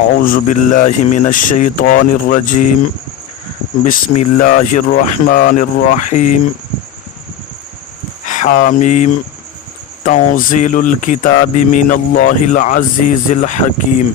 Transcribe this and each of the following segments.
اعوذ باللہ من الشیطان الرجیم بسم اللہ الرحمن الرحیم حامیم تنزیل الکتاب من اللہ العزیز الحکیم۔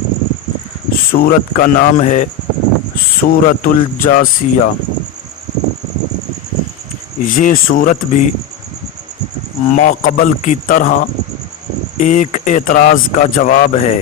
سورت کا نام ہے سورۃ الجاثیہ۔ یہ سورت بھی ماقبل کی طرح ایک اعتراض کا جواب ہے۔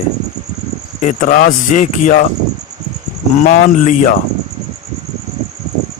اعتراض یہ کیا، مان لیا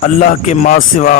اللہ کے ما سوا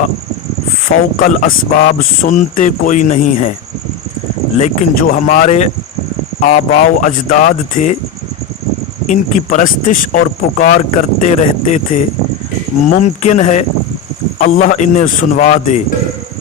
فوق الاسباب سنتے کوئی نہیں ہے، لیکن جو ہمارے آباء و اجداد تھے ان کی پرستش اور پکار کرتے رہتے تھے، ممکن ہے اللہ انہیں سنوا دے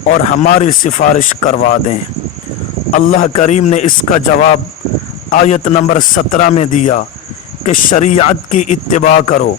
اور ہماری سفارش کروا دیں۔ اللہ کریم نے اس کا جواب آیت نمبر 17 میں دیا کہ شریعت کی اتباع کرو،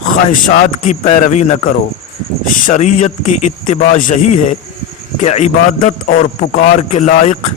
خواہشات کی پیروی نہ کرو۔ شریعت کی اتباع یہی ہے کہ عبادت اور پکار کے لائق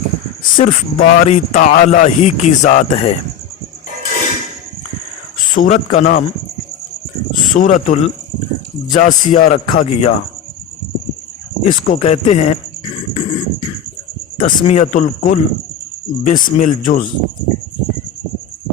صرف باری تعالی ہی کی ذات ہے۔ سورت کا نام سورۃ الجاثیہ رکھا گیا۔ اس کو کہتے ہیں تسمیۃ الکل بسم الجز۔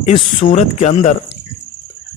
اس سورت کے اندر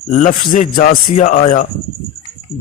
لفظ جاثیہ آیا،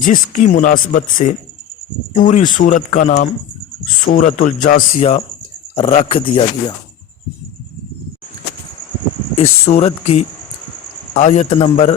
جس کی مناسبت سے پوری سورت کا نام سورۃ الجاثیہ رکھ دیا گیا۔ اس سورت کی آیت نمبر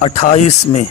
28 میں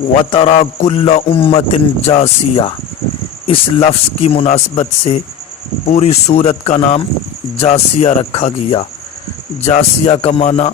وَتَرَى كُلَّ أُمَّةٍ جَاثِيَةٍ، اس لفظ کی مناسبت سے پوری سورت کا نام جاثیہ رکھا گیا۔ جاثیہ کا معنی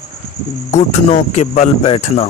گھٹنوں کے بل بیٹھنا۔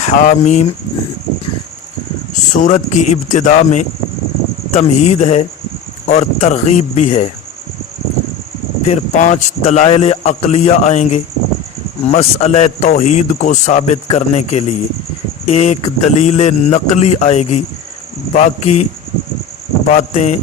حامیم، سورت کی ابتدا میں تمہید ہے اور ترغیب بھی ہے۔ پھر 5 دلائل عقلیہ آئیں گے مسئلہ توحید کو ثابت کرنے کے لیے۔ ایک دلیل نقلی آئے گی، باقی باتیں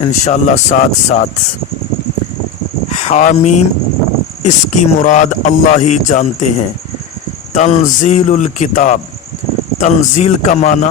انشاءاللہ ساتھ ساتھ۔ حامیم، اس کی مراد اللہ ہی جانتے ہیں۔ تنزیل الکتاب، تنزیل کا معنی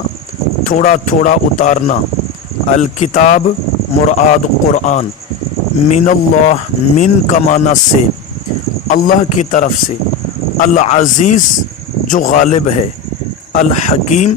تھوڑا تھوڑا اتارنا۔ الکتاب مراد قرآن۔ من اللہ، من کا معنی سے، اللہ کی طرف سے۔ العزیز، جو غالب ہے۔ الحکیم،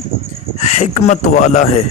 حکمت والا ہے۔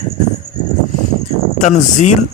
تنزیل،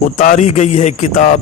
اتاری گئی ہے کتاب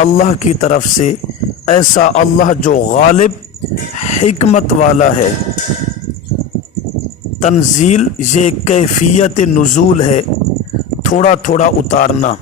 اللہ کی طرف سے، ایسا اللہ جو غالب حکمت والا ہے۔ تنزیل یہ کیفیت نزول ہے، تھوڑا تھوڑا اتارنا۔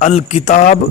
الکتاب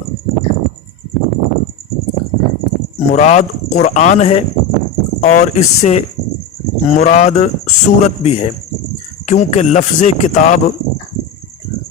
مراد قرآن ہے، اور اس سے مراد سورت بھی ہے، کیونکہ لفظ کتاب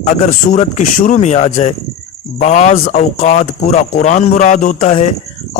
اگر سورت کے شروع میں آ جائے، بعض اوقات پورا قرآن مراد ہوتا ہے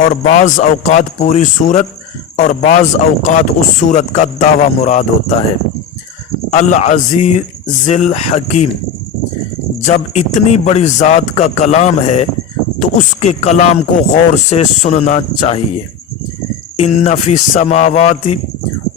اور بعض اوقات پوری سورت اور بعض اوقات اس سورت کا دعویٰ مراد ہوتا ہے۔ العزیز الحکیم، جب اتنی بڑی ذات کا کلام ہے تو اس کے کلام کو غور سے سننا چاہیے۔ ان فی السماوات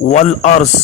والارض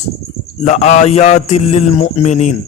لآیات للمؤمنین۔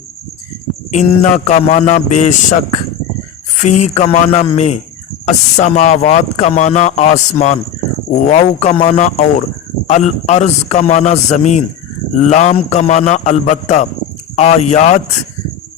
ان کا معنی بے شک، فی کا معنی میں، السماوات کا معنی آسمان، واو کا معنی اور، الارض کا معنی زمین، لام کا معنی البتہ، آیات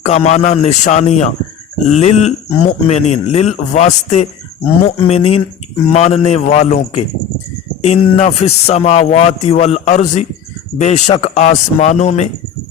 کا معنی نشانیاں، للمؤمنین، واسطے مؤمنین ماننے والوں کے۔ ان فی السماوات والارض، بے شک آسمانوں میں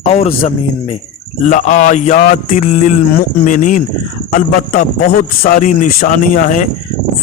اور زمین میں، لآیات للمؤمنین، البتہ بہت ساری نشانیاں ہیں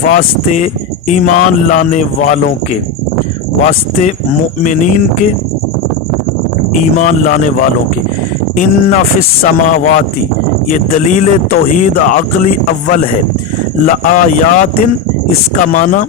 واسطے ایمان لانے والوں کے، واسطے مؤمنین کے، ایمان لانے والوں کے۔ ان فی السماوات، یہ دلیل توحید عقلی اول ہے۔ لآیات، اس کا معنی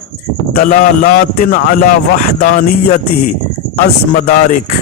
دلالات علی وحدانیتہ از مدارک،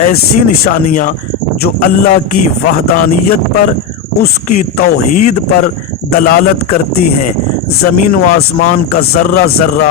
ایسی نشانیاں جو اللہ کی وحدانیت پر، اس کی توحید پر दलालत करती हैं। ज़मीन व आसमान का ज़र्रा ज़र्रा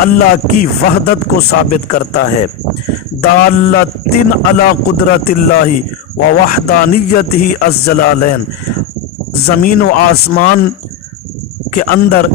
अल्लाह की वहदत को साबित करता है। दालतिन अला कुदरतिल्लाहि व वहदानियतिही अज़्ज़लालैन, ज़मीन व आसमान के अंदर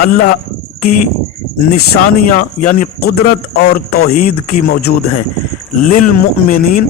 अल्लाह की निशानियाँ यानी कुदरत और तौहीद की मौजूद हैं। लिल मुमिनीन,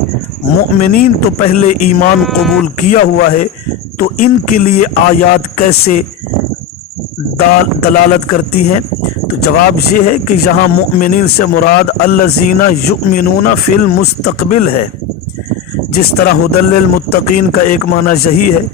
मुमिनीन तो पहले ईमान कबूल किया हुआ है, तो इनके लिए आयात कैसे दलालत करती हैं? तो जवाब ये है कि यहाँ मुमिनीन से मुराद अल्लज़ीना युमिनूना फिल मुस्तक़बिल है। जिस तरह हुदल लिल मुत्तकीन का एक माना यही है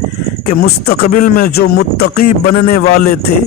कि मुस्तक़बिल में जो मुत्तकी बनने वाले थे,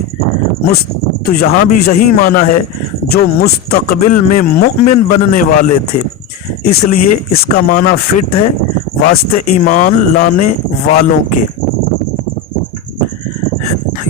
तो यहाँ भी यही माना है जो मुस्तक़बिल में मुमिन बनने वाले थे, इसलिए इसका माना फिट है वास्ते ईमान लाने वालों के।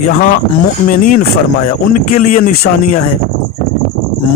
यहाँ मुमिनीन फरमाया, उनके लिए निशानियाँ हैं।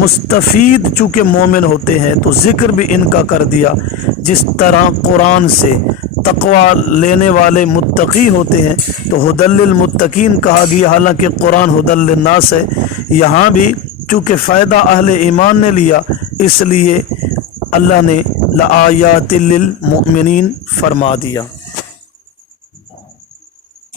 मुस्तफ़ीद चूँकि मोमिन होते हैं तो ज़िक्र भी इनका कर दिया। जिस तरह कुरान से तक़वा लेने वाले मुत्तकी होते हैं तो हुदल लिल मुत्तकीन कहा गया, हालांकि कुरान हुदल लिन्नास है। यहाँ भी चूँकि फ़ायदा अहले ईमान ने लिया, इसलिए अल्लाह ने लआयातिल लिल मुमिनीन फरमा दिया।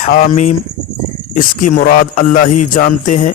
हामीम, इसकी मुराद अल्लाह ही जानते हैं।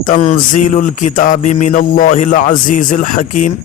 तंज़ीलुल किताबी मिनल्लाहिल अज़ीज़िल हकीम,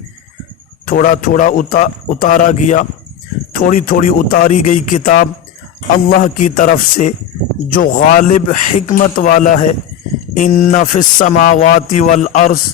थोड़ा थोड़ा उतारा गया, थोड़ी थोड़ी उतारी गई किताब अल्लाह की तरफ से जो गालिब हिकमत वाला है। इन्ना फिस समावाति वल अर्ज़,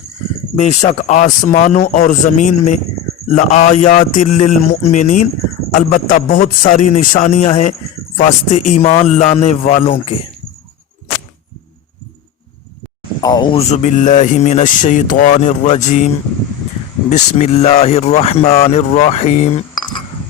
बेशक आसमानों और ज़मीन में लआयातिल लिल मुमिनीन, अलबत्ता बहुत सारी निशानियां हैं वास्ते ईमान लाने वालों के। औज़ु बिल्लाहि मिनश शैतानिर रजीम, बिस्मिल्लाहिर रहमानिर रहीम।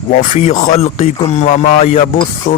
वफ़ी ख़ल्क़िकुम वमा यबुस्सु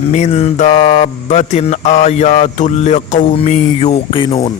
मिन दाब्बतिन आयातुल लिक़ौमिन युक़िनून।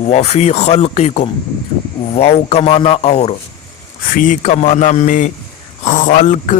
वफ़ी ख़ल्क़िकुम, वाव का माना और, फ़ी का माना में, ख़ल्क़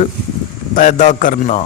पैदा करना,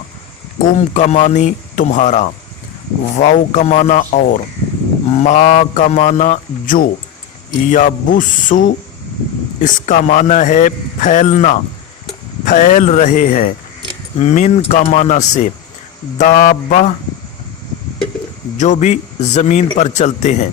कुम का मानी तुम्हारा, वाव का माना और, मा का माना जो, या बुस्सु इसका माना है फैलना, फैल रहे हैं, मिन का माना से, दाब्बा जो भी ज़मीन पर चलते हैं,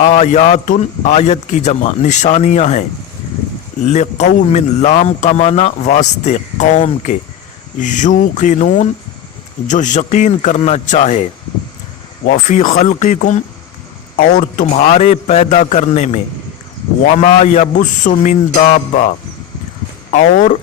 आयातुन आयत की जमा निशानियां हैं, लिक़ौमिन लाम का माना वास्ते कौम के, युक़िनून जो यकीन करना चाहे, वफ़ी ख़ल्क़िकुम और तुम्हारे पैदा करने में, वमा यबुस्सु मिन दाब्बा और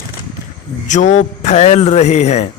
जो फैल रहे हैं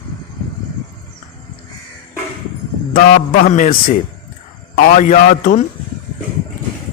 दाब्बा में से, आयातुन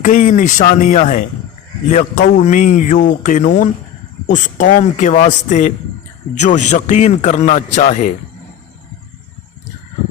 कई निशानियां हैं, लिक़ौमिन युक़िनून उस कौम के वास्ते जो यकीन करना चाहे।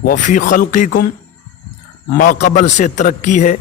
वफ़ी ख़ल्क़िकुम माक़बल से तरक्की है,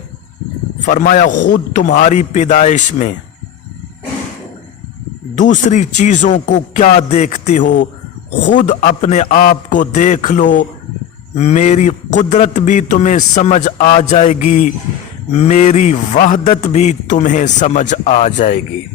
फरमाया ख़ुद तुम्हारी पैदाइश में। दूसरी चीज़ों को क्या देखते हो, ख़ुद अपने आप को देख लो, मेरी कुदरत भी तुम्हें समझ आ जाएगी, मेरी वहदत भी तुम्हें समझ आ जाएगी।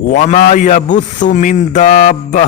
वमा यबुस्सु मिन दाब्बा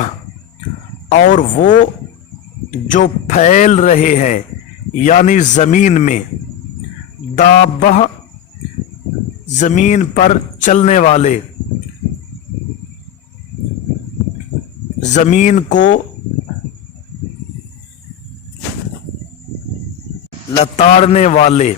और वो जो फैल रहे हैं यानी ज़मीन में, दाब्बा ज़मीन पर चलने वाले, ज़मीन को लताड़ने वाले,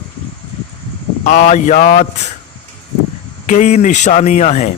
आयात कई निशानियां हैं।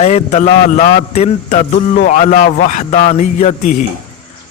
ए दलालातिन तदुल्लु अला वहदानियतिही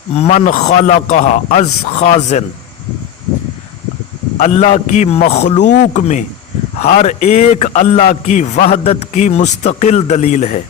मन खलक़हा अज़ खाज़िन, अल्लाह की मखलूक में हर एक अल्लाह की वहदत की मुस्तकिल दलील है।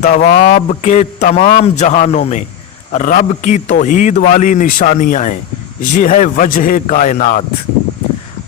दवाब के तमाम जहानों में रब की तौहीद वाली निशानियां हैं। ये है वजह कायनात।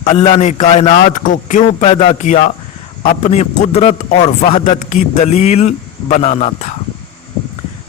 अल्लाह ने कायनात को क्यों पैदा किया? अपनी कुदरत और वहदत की दलील बनाना था।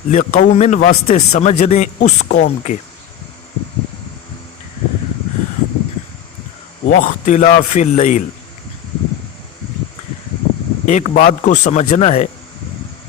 लिक़ौमिन वास्ते समझने उस कौम के, वख्तिलाफिल लैल, एक बात को समझना है।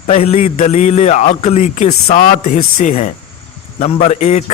पहली दलील अक़ली के 7 हिस्से हैं। नंबर 1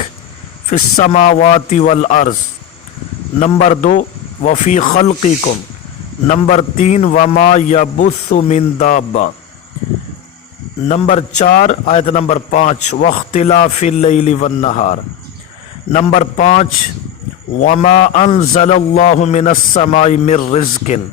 फिस्समावाति वल अर्ज़, नंबर 2 वफ़ी ख़ल्क़िकुम, नंबर 3 वमा यबुस्सु मिन दाब्बा, नंबर 4 आयत नंबर 5 वख्तिलाफिल लैली वन नहार, नंबर 5 वमा अनज़लल्लाहु मिनस समाई मिर रिज़्क़िन,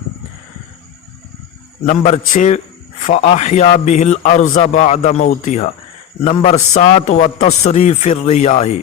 नंबर 6 फ़अह्या बिहिल अर्ज़ बअद मौतिहा, नंबर 7 व तसरीफ़िर रियाही।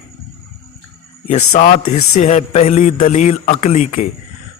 ये 7 हिस्से हैं पहली दलील अक़ली के।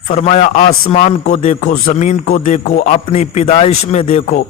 फरमाया आसमान को देखो, ज़मीन को देखो, अपनी पैदाइश में देखो,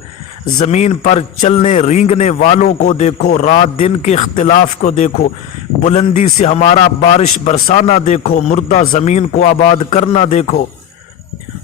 ज़मीन पर चलने रेंगने वालों को देखो, रात दिन के इख्तिलाफ को देखो, बुलंदी से हमारा बारिश बरसाना देखो, मुर्दा ज़मीन को आबाद करना देखो,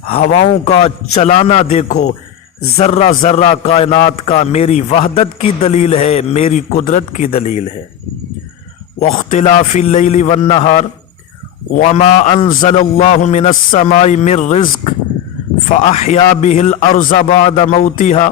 हवाओं का चलाना देखो, ज़र्रा ज़र्रा कायनात का मेरी वहदत की दलील है, मेरी कुदरत की दलील है। वख्तिलाफिल लैली वन नहार वमा अनज़लल्लाहु मिनस समाई मिर रिज़्क़ फ़अह्या बिहिल अर्ज़ बअद मौतिहा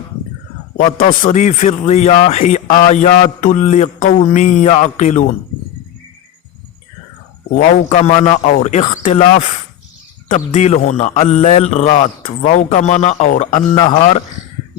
व तसरीफ़िर रियाही आयातुल लिक़ौमिन यअक़िलून। वाव का माना और इख्तिलाफ तब्दील होना, अल्लैल रात, वाव का माना और, अन्नहार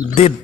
दिन,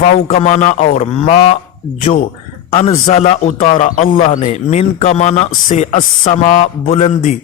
वाव का माना और, मा जो, अनज़ला उतारा अल्लाह ने, मिन का माना से, अस्समा बुलंदी,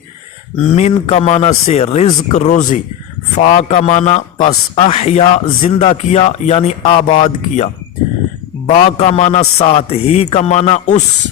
मिन का माना से रिज़्क़ रोज़ी, फ़ा का माना पस, अह्या जिंदा किया यानी आबाद किया, बा का माना 7, ही का माना उस,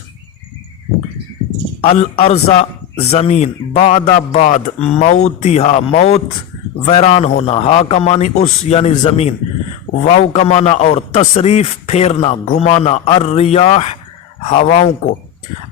अल अर्ज़ा ज़मीन, बादा बाद, मौतिहा मौत वैरान होना, हा का मानी उस यानी ज़मीन, वाव का माना और, तसरीफ़ फेरना घुमाना, अर्रियाह हवाओं को,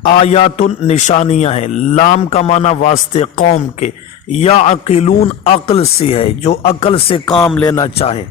आयातुन निशानियाँ हैं, लाम का माना वास्ते कौम के, या अक़िलून अक्ल से है जो अक्ल से काम लेना चाहे।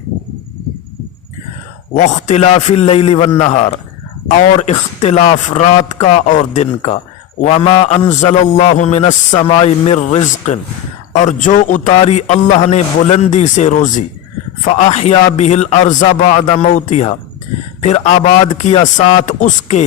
वख्तिलाफिल लैली वन नहार, और इख्तिलाफ रात का और दिन का, वमा अनज़लल्लाहु मिनस समाई मिर रिज़्क़िन, और जो उतारी अल्लाह ने बुलंदी से रोज़ी, फ़अह्या बिहिल अर्ज़ बअद मौतिहा, फिर आबाद किया साथ उसके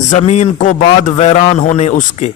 ज़मीन को बाद वैरान होने उसके,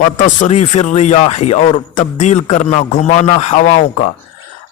व तसरीफ़िर रियाही, और तब्दील करना घुमाना हवाओं का,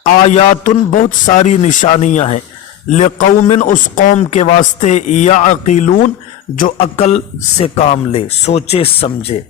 आयातुन बहुत सारी निशानियाँ हैं, लिक़ौमिन उस कौम के वास्ते, यअक़िलून जो अकल से काम ले, सोचे समझे।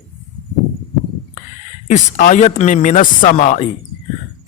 इस आयत में मिनस समाई,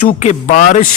चूँकि बारिश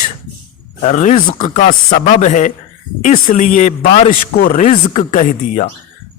रिज़्क़ का सबब है इसलिए बारिश को रिज़्क़ कह दिया।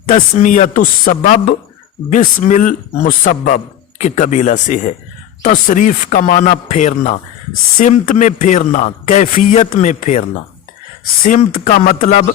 तस्मियतुस सबब बिस्मिल मुसब्बब के कबीला से है। तसरीफ़ का माना फेरना, सिमत में फेरना, कैफियत में फेरना। सिमत का मतलब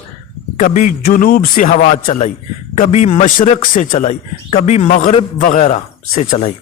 कभी जुनूब से हवा चलाई, कभी मशरक़ से चलाई, कभी मग़रिब वग़ैरह से चलाई।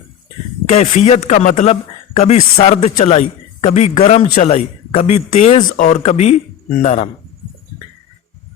कैफियत का मतलब कभी सर्द चलाई, कभी गर्म चलाई, कभी तेज़ और कभी नरम।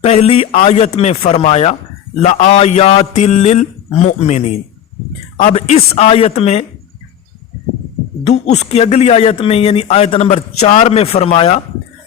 पहली आयत में फरमाया लआयातिल लिल मुमिनीन। अब इस आयत में उसकी अगली आयत में यानी आयत नंबर 4 में फरमाया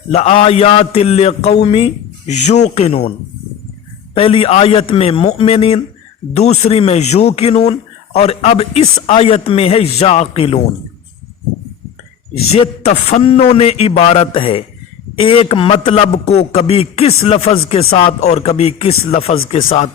लआयातिल लिक़ौमी यूक़िनून। पहली आयत में मुमिनीन, दूसरी में यूक़िनून और अब इस आयत में है याक़िलून। ये तफन्नुन इबारत है, एक मतलब को कभी किस लफ्ज़ के साथ और कभी किस लफ्ज़ के साथ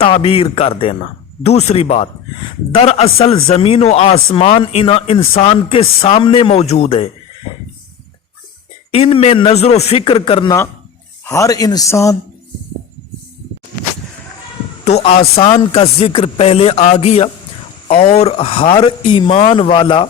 ताबीर कर देना। दूसरी बात, दरअसल ज़मीन व आसमान इंसान के सामने मौजूद है, इनमें नज़र व फिक्र करना हर इंसान तो आसान का जिक्र पहले आ गया और हर ईमान वाला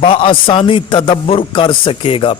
बाआसानी तदब्बर कर सकेगा।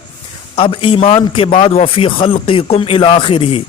अब ईमान के बाद वफ़ी ख़ल्क़िकुम इला आखिरिही,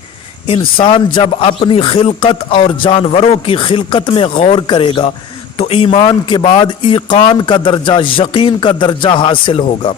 इंसान जब अपनी खिलकत और जानवरों की खिलकत में गौर करेगा तो ईमान के बाद ईकान का दर्जा, यकीन का दर्जा हासिल होगा।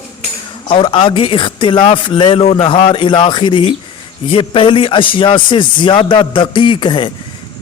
और आगे इख्तिलाफ लैलो नहार इला आखिरिही, ये पहली अशिया से ज़्यादा दकीक हैं।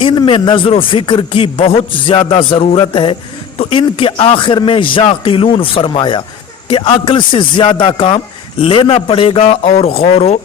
ان میں نظر و فکر کی بہت زیادہ ضرورت ہے، تو ان کے آخر میں یعقلون فرمایا کہ عقل سے زیادہ کام لینا پڑے گا اور غور و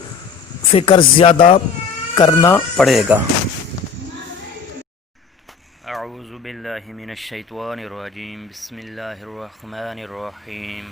فکر زیادہ کرنا پڑے گا۔ اعوذ باللہ من الشیطان الرجیم، بسم اللہ الرحمن الرحیم،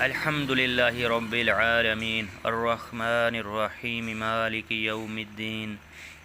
الحمد للہ رب العالمین، الرحمن الرحیم، مالک یوم الدین،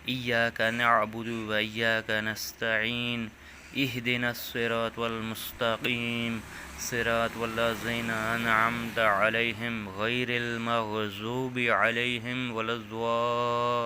ایاک نعبد و ایاک نستعین، اہدنا الصراط المستقیم، صراط الذین انعمت علیہم غیر المغضوب علیہم ولا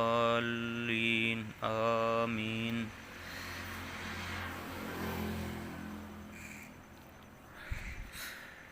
الضالین، آمین۔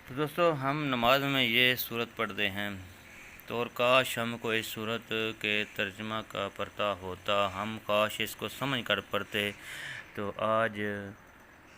تو دوستو، ہم نماز میں یہ صورت پڑھتے ہیں، تو اور کاش ہم کو اس صورت کے ترجمہ کا پتہ ہوتا، ہم کاش اس کو سمجھ کر پڑھتے، تو آج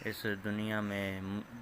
اس دنیا میں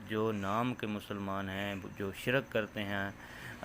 جو نام کے مسلمان ہیں، جو شرک کرتے ہیں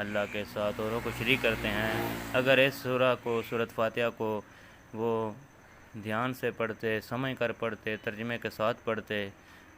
اللہ کے ساتھ، اوروں کو شریک کرتے ہیں، اگر اس سورہ کو، سورۃ فاتحہ کو وہ دھیان سے پڑھتے، سمجھ کر پڑھتے، ترجمے کے ساتھ پڑھتے،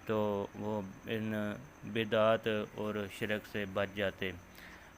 تو وہ ان بدعات اور شرک سے بچ جاتے۔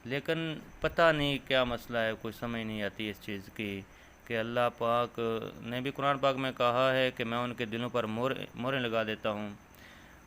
لیکن پتہ نہیں کیا مسئلہ ہے، کوئی سمجھ نہیں آتی اس چیز کی، کہ اللہ پاک نے بھی قرآن پاک میں کہا ہے کہ میں ان کے دلوں پر مہریں لگا دیتا ہوں،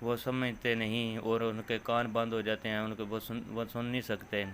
وہ سمجھتے نہیں اور ان کے کان بند ہو جاتے ہیں، ان کو وہ سن نہیں سکتے۔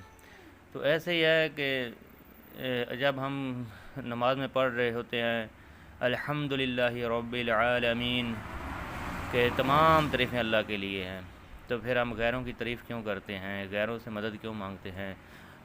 تو ایسے ہی ہے کہ جب ہم نماز میں پڑھ رہے ہوتے ہیں الحمدللہ رب العالمین، کہ تمام تعریفیں اللہ کے لیے ہیں، تو پھر ہم غیروں کی تعریف کیوں کرتے ہیں، غیروں سے مدد کیوں مانگتے ہیں؟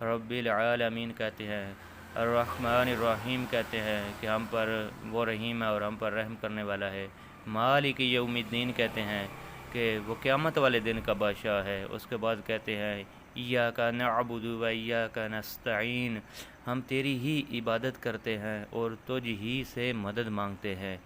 رب العالمین کہتے ہیں، الرحمن الرحیم کہتے ہیں کہ ہم پر وہ رحیم ہے اور ہم پر رحم کرنے والا ہے، مالک یوم الدین کہتے ہیں کہ وہ قیامت والے دن کا بادشاہ ہے، اس کے بعد کہتے ہیں ایاک نعبد و ایاک نستعین، ہم تیری ہی عبادت کرتے ہیں اور تجھ ہی سے مدد مانگتے ہیں۔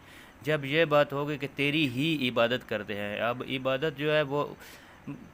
جب یہ بات ہوگی کہ تیری ہی عبادت کرتے ہیں، اب عبادت جو ہے وہ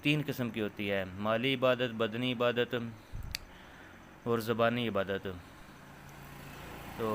3 قسم کی ہوتی ہے، مالی عبادت، بدنی عبادت اور زبانی عبادت۔ تو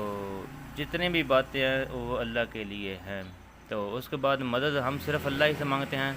جتنے بھی باتیں ہیں وہ اللہ کے لیے ہیں۔ تو اس کے بعد مدد ہم صرف اللہ ہی سے مانگتے ہیں،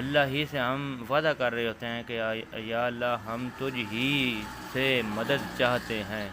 اللہ ہی سے ہم وعدہ کر رہے ہوتے ہیں کہ یا اللہ ہم تجھ ہی سے مدد چاہتے ہیں۔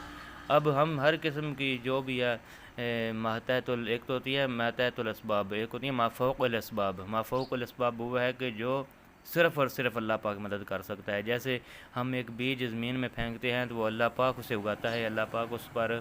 اب ہم ہر قسم کی جو بھی ہے ماتحت ایک تو ہوتی ہے ماتحت الاسباب، ایک ہوتی ہے مافوق الاسباب۔ مافوق الاسباب وہ ہے کہ جو صرف اور صرف اللہ پاک مدد کر سکتا ہے، جیسے ہم ایک بیج زمین میں پھینکتے ہیں تو وہ اللہ پاک اسے اگاتا ہے، اللہ پاک اس پر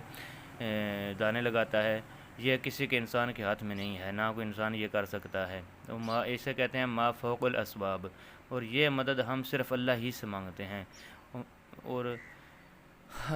دانے لگاتا ہے، یہ کسی کے انسان کے ہاتھ میں نہیں ہے، نہ کوئی انسان یہ کر سکتا ہے، تو اسے کہتے ہیں ما فوق الاسباب، اور یہ مدد ہم صرف اللہ ہی سے مانگتے ہیں۔ اور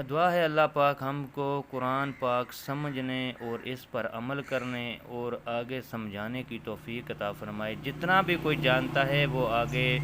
دعا ہے اللہ پاک ہم کو قرآن پاک سمجھنے اور اس پر عمل کرنے اور آگے سمجھانے کی توفیق عطا فرمائے، جتنا بھی کوئی جانتا ہے وہ آگے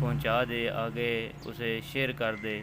پہنچا دے، آگے اسے شیئر کر دے،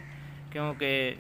کیونکہ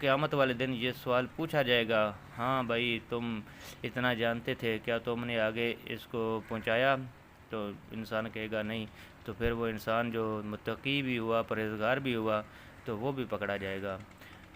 قیامت والے دن یہ سوال پوچھا جائے گا، ہاں بھائی تم اتنا جانتے تھے، کیا تم نے آگے اس کو پہنچایا؟ تو انسان کہے گا نہیں، تو پھر وہ انسان جو متقی بھی ہوا، پرہیزگار بھی ہوا، تو وہ بھی پکڑا جائے گا۔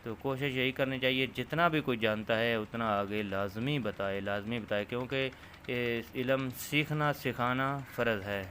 تو کوشش یہی کرنی چاہیے جتنا بھی کوئی جانتا ہے اتنا آگے لازمی بتائے، کیونکہ علم سیکھنا سکھانا فرض ہے،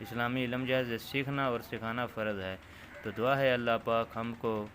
اسلامی علم جو ہے سیکھنا اور سکھانا فرض ہے۔ تو دعا ہے اللہ پاک ہم کو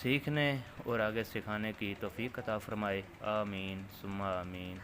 سیکھنے اور آگے سکھانے کی توفیق عطا فرمائے، آمین ثم آمین۔